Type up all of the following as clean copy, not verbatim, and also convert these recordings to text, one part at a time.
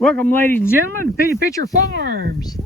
Welcome, ladies and gentlemen, to Penny Pitcher Farms.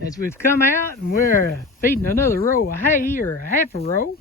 As we've come out and we're feeding another row of hay, or a half a row.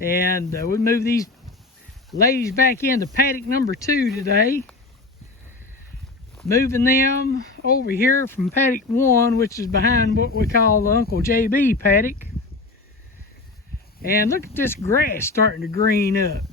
And we moved these ladies back into paddock number 2 today. Moving them over here from paddock 1, which is behind what we call the Uncle JB paddock. And look at this grass starting to green up.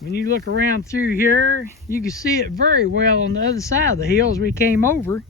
When you look around through here, you can see it very well on the other side of the hills we came over.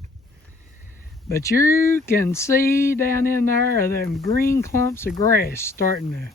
But you can see down in there them green clumps of grass starting to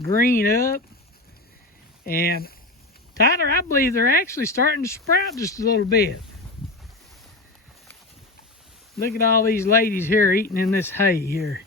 green up. And Tyler, I believe they're actually starting to sprout just a little bit. Look at all these ladies here eating in this hay here.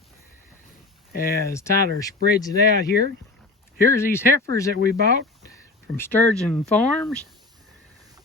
As Tyler spreads it out here. Here's these heifers that we bought from Sturgeon Farms.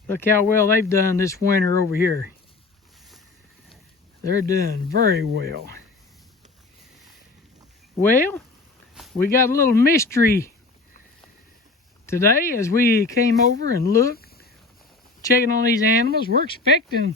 Look how well they've done this winter over here. They're doing very well. Well, we got a little mystery today as we came over and looked, checking on these animals. We're expecting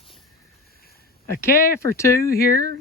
a calf or two here,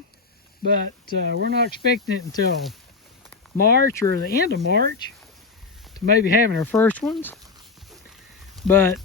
but we're not expecting it until March or the end of March to maybe having our first ones. But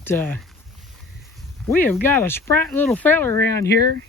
we have got a sprite little fella around here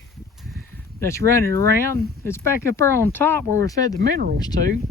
that's running around. It's back up there on top where we fed the minerals to.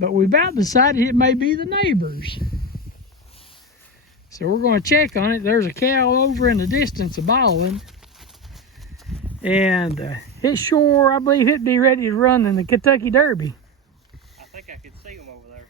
But we about decided it may be the neighbors. So we're going to check on it. There's a cow over in the distance a bawling. And it's sure, I believe it'd be ready to run in the Kentucky Derby. I think I can see them over there.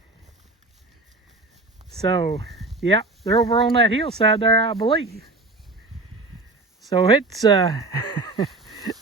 So, yeah, they're over on that hillside there, I believe. So it's, the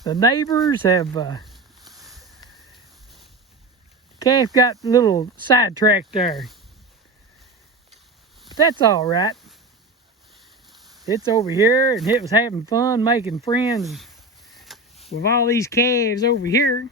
neighbors have, calf got a little sidetracked there. But that's all right. It's over here and it was having fun making friends with all these calves over here.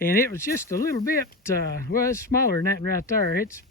And it was just a little bit, well, it's smaller than that right there. It's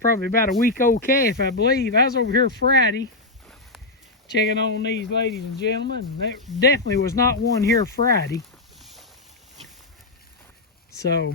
probably about a week-old calf, I believe. I was over here Friday checking on these ladies and gentlemen. There definitely was not one here Friday. So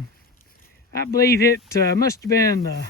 I believe it must have been out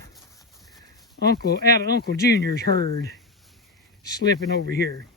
of Uncle Junior's herd slipping over here.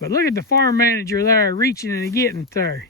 But look at the farm manager there reaching and getting it there.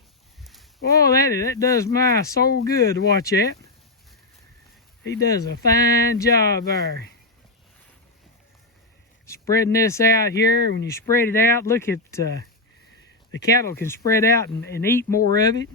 Oh, that does my soul good to watch that. He does a fine job there. Spreading this out here. When you spread it out, look at the cattle can spread out and eat more of it.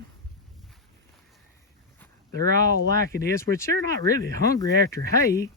They're all liking this, which they're not really hungry after hay.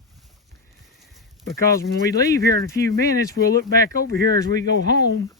Because when we leave here in a few minutes, we'll look back over here as we go home.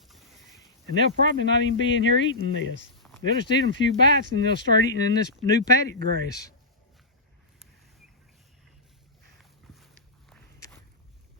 And they'll probably not even be in here eating this. They'll just eat them a few bites and they'll start eating in this new paddock grass.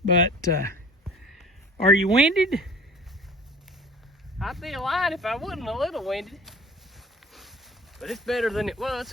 But, are you winded? I'd be lying if I wasn't a little winded. But it's better than it was.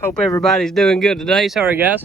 Hope everybody's doing good today. Sorry, guys.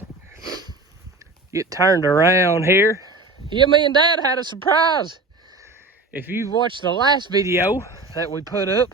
Get turned around here. Yeah, me and Dad had a surprise. If you've watched the last video that we put up,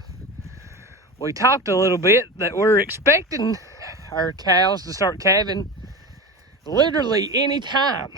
we talked a little bit that we're expecting our cows to start calving literally any time.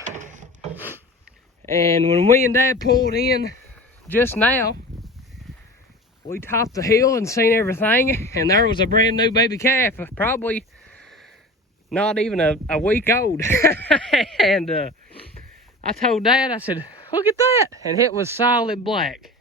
And when we and Dad pulled in just now, we topped the hill and seen everything, and there was a brand new baby calf, probably not even a week old. And I told Dad, I said, look at that. And it was solid black.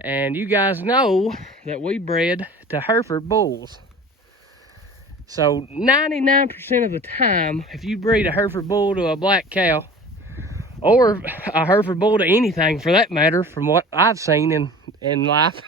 And you guys know that we bred to Hereford bulls. So 99% of the time, if you breed a Hereford bull to a black cow, or a Hereford bull to anything for that matter, from what I've seen in life,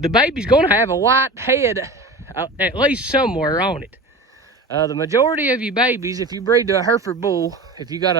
the baby's going to have a white head at least somewhere on it. The majority of you babies, if you breed to a Hereford bull, if you got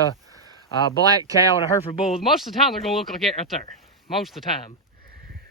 a black cow and a Hereford bull, most of the time they're going to look like that right there. Most of the time.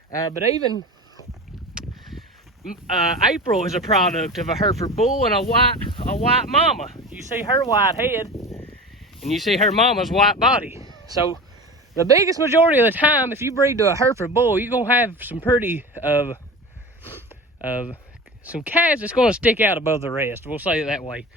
But even April is a product of a Hereford bull and a white mama. you see her white head and you see her mama's white body. So the biggest majority of the time, if you breed to a Hereford bull, you're gonna have some pretty some calves that's gonna stick out above the rest. We'll say it that way.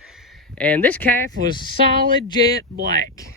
And this calf was solid jet black.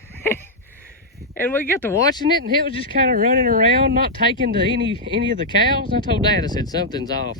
And we got to watching it, and it was just kind of running around, not taking to any of the cows. And I told Dad, I said, something's off.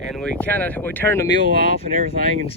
And we turned the mule off and everything, and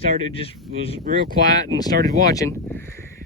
was real quiet and started watching.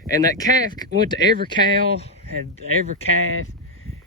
And that calf went to every cow, had every calf,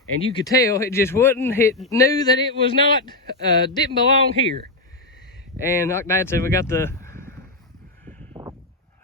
and you could tell it just wouldn't. It knew that it was not, didn't belong here. And like Dad said, we got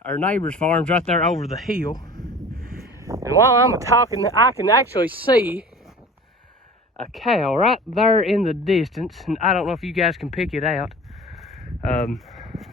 our neighbor's farm's right there over the hill. And while I'm talking, I can actually see a cow right there in the distance. And I don't know if you guys can pick it out.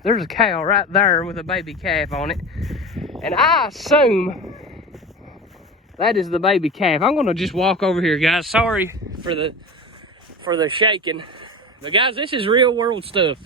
There's a cow right there with a baby calf on it. And I assume that is the baby calf. I'm gonna just walk over here, guys. Sorry for the shaking. But guys, this is real world stuff.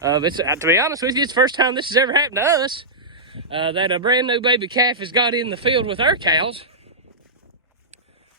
To be honest with you, it's the first time this has ever happened to us. That a brand new baby calf has got in the field with our cows.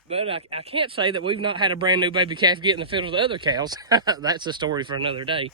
But I can't say that we've not had a brand new baby calf get in the field with other cows. That's a story for another day.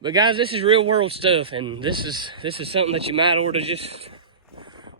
But guys, this is real world stuff, and this is something that you might ought to just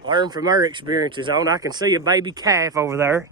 learn from our experiences on. I can see a baby calf over there.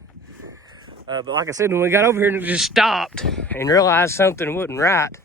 But like I said, when we got over here and it just stopped and realized something wasn't right,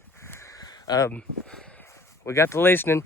we got to listening.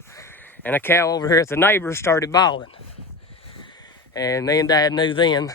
And a cow over here at the neighbors started bawling. And me and Dad knew then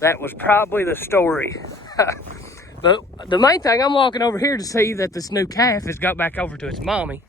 that was probably the story. But the main thing, I'm walking over here to see that this new calf has got back over to its mommy.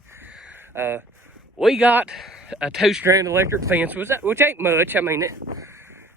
We got a 2-strand electric fence, which ain't much. I mean,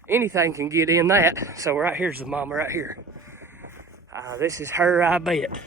anything can get in that. So right here's the mama right here. This is her, I bet.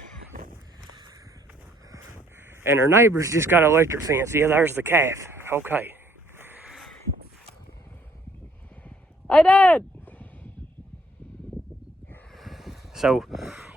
And her neighbor's just got an electric fence. Yeah, there's the calf. Okay. Hey, Dad! So,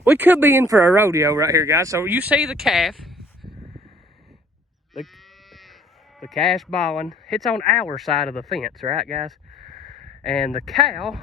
we could be in for a rodeo right here, guys. So, you see the calf. The calf's bawling. It's on our side of the fence, right, guys? And the cow,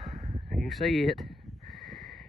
you see it,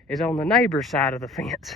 is on the neighbor's side of the fence.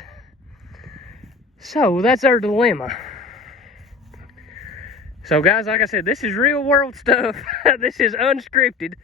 So, that's our dilemma. So guys, like I said, this is real world stuff. This is unscripted.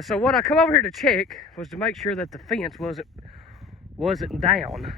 So what I come over here to check was to make sure that the fence wasn't down.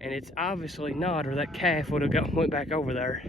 And it's obviously not, or that calf would have went back over there.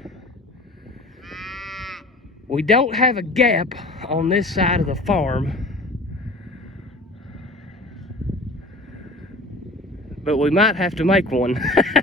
We don't have a gap on this side of the farm. But we might have to make one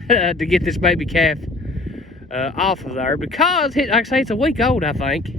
to get this baby calf off of there, because like I say, it's a week old, I think,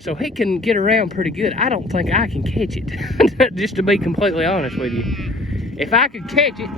so he can get around pretty good. I don't think I can catch it. Just to be completely honest with you, if I could catch it,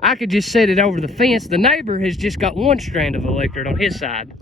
I could just set it over the fence. The neighbor has just got 1 strand of electric on his side,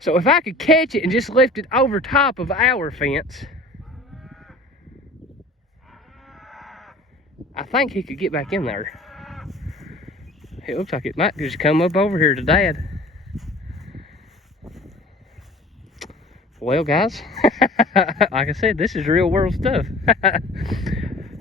so if I could catch it and just lift it over top of our fence, I think he could get back in there. It looks like it might just come up over here to Dad. Well, guys, like I said, this is real world stuff.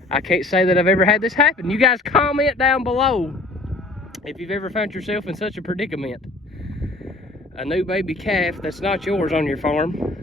I can't say that I've ever had this happen. You guys comment down below if you've ever found yourself in such a predicament. A new baby calf that's not yours on your farm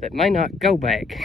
that may not go back.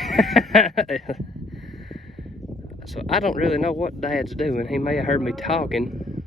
So I don't really know what Dad's doing. He may have heard me talking.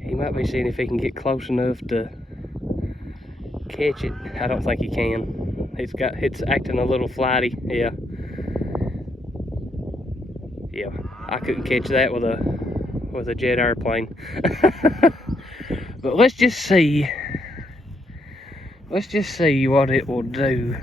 He might be seeing if he can get close enough to catch it. I don't think he can. It's acting a little flighty. Yeah, I couldn't catch that with a jet airplane. But let's just see what it will do.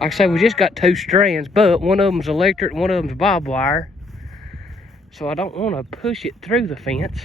Like I say, we just got 2 strands, but one of them's electric and one of them's barbed wire. So I don't want to push it through the fence.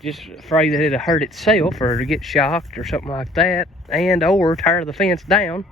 Just afraid that it'll hurt itself or it'll get shocked or something like that, and or tear the fence down.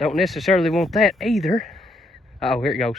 Don't necessarily want that either. Oh, here it goes.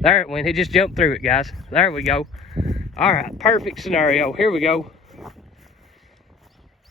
There it went. It just jumped through it, guys. There we go. All right, perfect scenario. Here we go.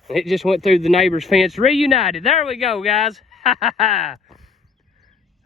It just went through the neighbor's fence. Reunited. There we go, guys.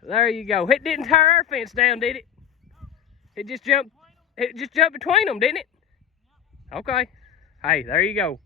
There you go. It didn't tear our fence down, did it? It just jumped between them, didn't it? Okay. Hey, there you go.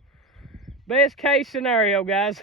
Best case scenario, guys.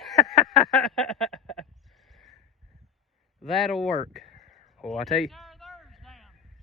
That'll work. Oh, I tell you.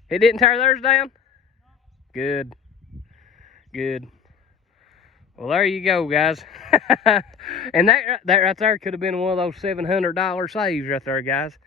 It didn't tear theirs down? Good. Good. Well, there you go, guys. And that right there could have been one of those $700 saves right there, guys.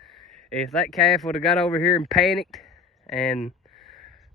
If that calf would have got over here and panicked and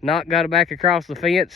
not got it back across the fence,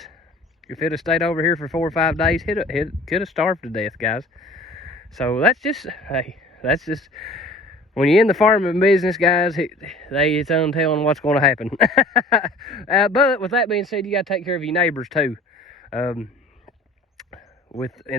if it had stayed over here for 4 or 5 days, it could have starved to death, guys. So that's just, hey, that's just, when you're in the farming business, guys, it's untelling what's going to happen. But with that being said, you got to take care of your neighbors too. In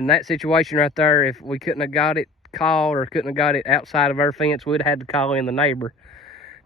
that situation right there, if we couldn't have got it called or couldn't have got it outside of our fence, we'd have had to call in the neighbor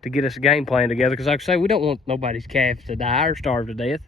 to get us a game plan together. Because like I say, we don't want nobody's calves to die or starve to death,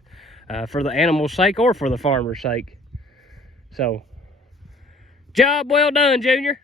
for the animal's sake or for the farmer's sake. So, job well done, Junior.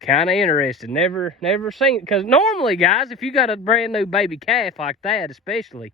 Kind of interesting. Never seen, because normally, guys, if you got a brand new baby calf like that, especially,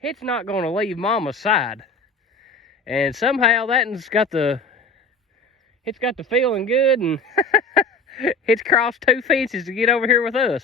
it's not going to leave mama's side. And somehow that's got the, it's got the feeling good, and it's crossed 2 fences to get over here with us.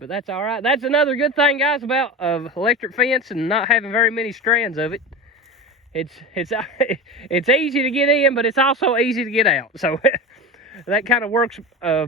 But that's all right. That's another good thing, guys, about electric fence and not having very many strands of it. It's easy to get in, but it's also easy to get out. So that kind of works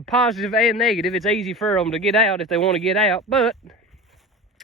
positive and negative. It's easy for them to get out if they want to get out, but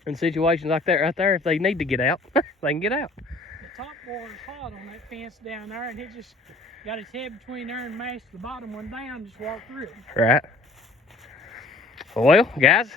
in situations like that right there, if they need to get out, they can get out. The top water's hot on that fence down there, and it just got its head between there and mashed the bottom one down, just walked through it. Right. Well, guys,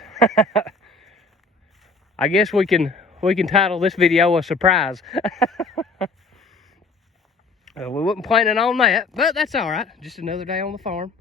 I guess we can title this video a surprise. We wasn't planning on that, but that's all right. Just another day on the farm.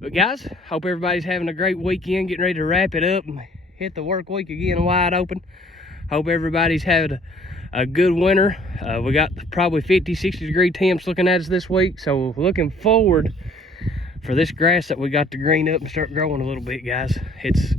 But guys, hope everybody's having a great weekend, getting ready to wrap it up and hit the work week again wide open. Hope everybody's having a good winter. We got probably 50, 60 degree temps looking at us this week, so looking forward for this grass that we got to green up and start growing a little bit, guys. It's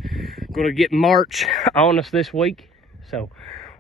going to get March on us this week, so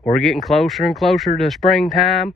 we're getting closer and closer to springtime.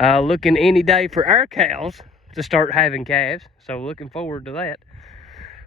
Looking any day for our cows to start having calves, so looking forward to that.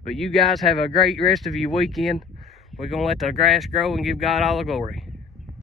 But you guys have a great rest of your weekend. We're going to let the grass grow and give God all the glory.